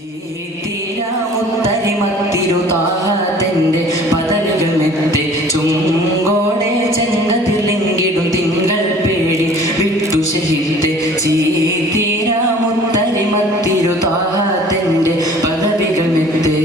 ചീത്തിരാമുത്തരിമത്തിരുതാഹത്തിന്റെ പതലുകൾ മെത്തെ ചുങ്കോടെ ചെങ്കതിലിങ്കിടും തിങ്കൾ പേടി വിട്ടു ശഹിത്തെ ചീത്തിരാമുത്തരിമത്തിരുതാഹത്തിന്റെ പദവികൾ മെത്തെ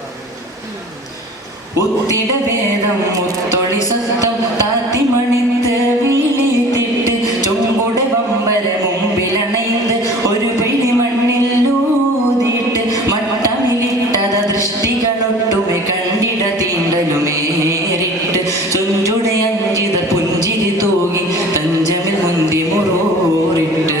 ഉത്തിട വേദം മുത്തൊളി സത്തം താത്തിമണിത്ത് വീളിത്തിട്ട് ചുങ്കുടെ വമ്പര മുമ്പിലണൈந்து ഒരു പിടി മണ്ണിൽ ഊതിയിട്ട് മട്ടമിലിട്ടത ദൃഷ്ടികളൊട്ടുമെ കണ്ടിട തീണ്ടലുമേറിട്ട് ചുഞ്ചുടെ അഞ്ചിത പുഞ്ചിരി തൂകി തഞ്ചമിൽ മുന്തി മുറൂറിട്ട്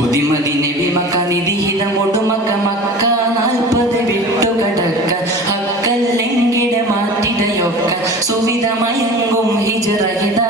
ഉദിമതി നബിമക്ക നിധിഹിതം ഒടുമക്ക മക്ക 40 വിട്ടുകടക്ക ഹക്കല്ലെങ്കിട മാറ്റിടയൊക്ക സുവിധമയങ്കും ഹിജ്റഹിത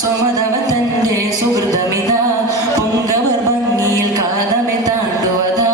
സ്വമതവ തന്റെ സുഹൃതമിത പൊങ്കവർ ഭംഗിയിൽ കാതമെ താണ്ടുവതാ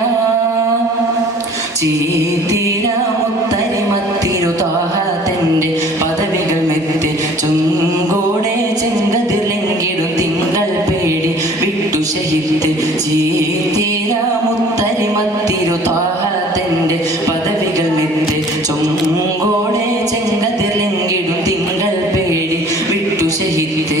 ചീത്തിര മുത്തരിമത്തിരുതാഹത്തിന്റെ പദവികൾ മെത്തെ ചുങ്കോടെ ചെങ്കതിലെങ്കിടും തിങ്കൾ പേടി വിട്ടു ശഹിത്ത് ചീത്തിര മുത്തരിമത്തിരുതാഹത്തിന്റെ പദവികൾ മെത്തെ ചുങ്കോടെ ചെങ്കതിലെങ്കിടും തിങ്കൾ പേടി വിട്ടു ശഹിത്ത്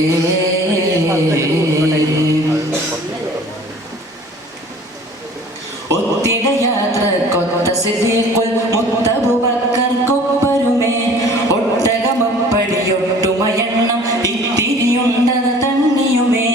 ഒത്തിട യാത്ര കൊത്ത സിദ്ദീഖുൽ മുത്തബുബക്കർക്കൊപ്പരുമേ ഒട്ടകമപ്പടിയൊട്ടുമയെണ്ണം ഇത്തിരിയുണ്ടത തണ്ണിയുമേ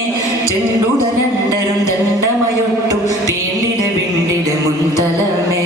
ചെണ്ടുട രണ്ടരും ദണ്ഡമയൊട്ടും തീണ്ടിട വിണ്ടിട മുൻതലമേ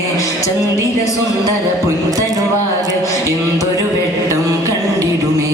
ചന്ദിര സുന്ദര പുന്തനുവാക എന്തൊരു വെട്ടം കണ്ടിടുമേ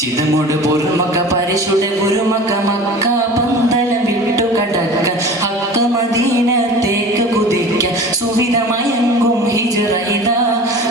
ചിതമോട് പൊറുമക്ക പരിശുദ്ധ ഗുരുമക്ക മക്ക പന്തല വിട്ടു കടക്ക ഹക്ക മദീനത്തേക്ക് കുതിക്ക സുവിധമയങ്കും ഹിജ്റഹിത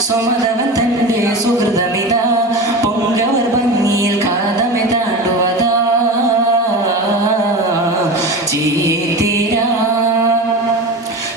സ്വമതവ തന്റെ സുഹൃതമിത പൊങ്കവർ ഭംഗിയിൽ കാതമെ താണ്ടുവതാ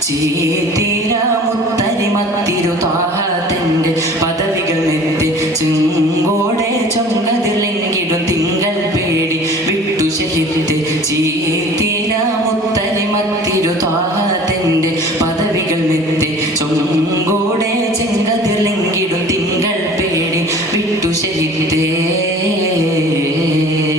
ചീത്തിര മുത്തരിമത്തിരുതാഹത്തിന്റെ പദവികൾ മെത്തെ ചുങ്കോടെ ചൊങ്കതിലെങ്കിടും തിങ്കൾ പേടി വിട്ടു ശഹിത്ത് ചീത്തിര മുത്തരിമത്തിരുതാഹത്തിന്റെ പദവികൾ മെത്തെ ചുങ്കോടെ ചെങ്കതിലെങ്കിടും തിങ്കൾ പേടി വിട്ടു ശഹിത്തേ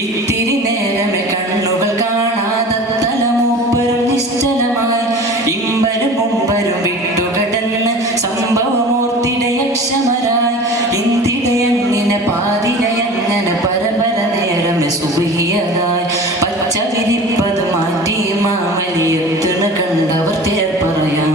ഇത്തിരി നേരമേ കണ്ണുകൾ കാണാതത്തല മൂപ്പരും നിശ്ചലമായി ഇമ്പരും മുമ്പരും വിട്ടുകടന്ന് സംഭവമൂർത്തിടയക്ഷമരായി എന്തിടയങ്ങനെ പാതിരയങ്ങനെ പരപര നേരമേ സുബിഹിയതായി പച്ച വിരിപ്പത് മാറ്റി മാമലിയെത്തുന്ന കണ്ടവർ തേർ പറയാൻ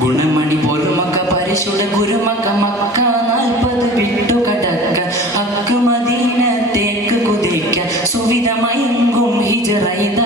ഗുണമണി പൊരുമക്ക പരിശുദ്ധ ഗുരുമക്ക മക്ക 40 വിട്ടുകടക്ക ഹക്ക് മദീനത്തേക്ക് കുതിക്ക സുവിധമയങ്കും ഹിജ്റഹിത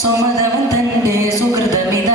സ്വമതവൻ തന്റെ സുഹൃതമിത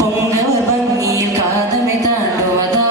പൊങ്കവർ ഭംഗിയിൽ കാതമെ താണ്ടുവതാ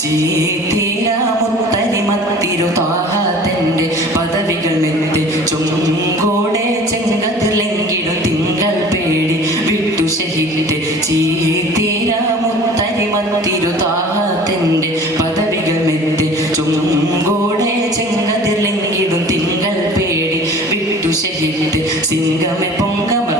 ചീത്തിര മുത്തരിമത്തിരുതാഹത്തിന്റെ പദവികൾ മെത്തെ ചുങ്കോടെ ചെങ്കതിലെങ്കിടും തിങ്കൾ പേടി വിട്ടു ശഹിത്ത് ചീത്തിര മുത്തരിമത്തിരുതാഹത്തിന്റെ പദവികൾ മെത്തെ ചുങ്കോടെ ചെങ്കതിലെങ്കിടും തിങ്കൾ പേടി വിട്ടു ശഹിത്ത് സിംഗമെ പൊങ്കമർ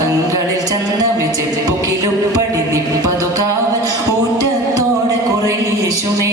തങ്ങളിൽ ചന്തമെ ചെപ്പുകിലുപ്പടി നിപ്പതു കാവൽ ഊറ്റത്തോടെ കുറേശുമേ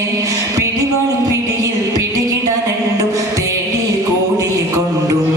പിടിവാൾ പിടിയിൽ പിടികിടാനെണ്ടും തേടി കൂടിക്കൊണ്ടും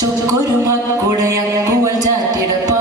ചൊക്കൊരു മക്കുടയക്കുവൽ ചാറ്റിടപ്പാരമേ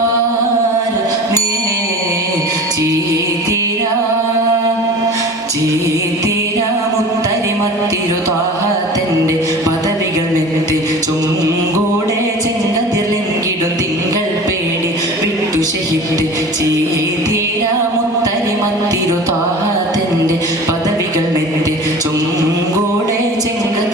ചീത്തിര മുത്തരിമത്തിരുതാഹത്തിന്റെ പദവികൾ മെത്തെ ചുങ്കോടെ ചെങ്കതിലെങ്കിടും തിങ്കൾ പേടി വിട്ടു ശഹിത്ത്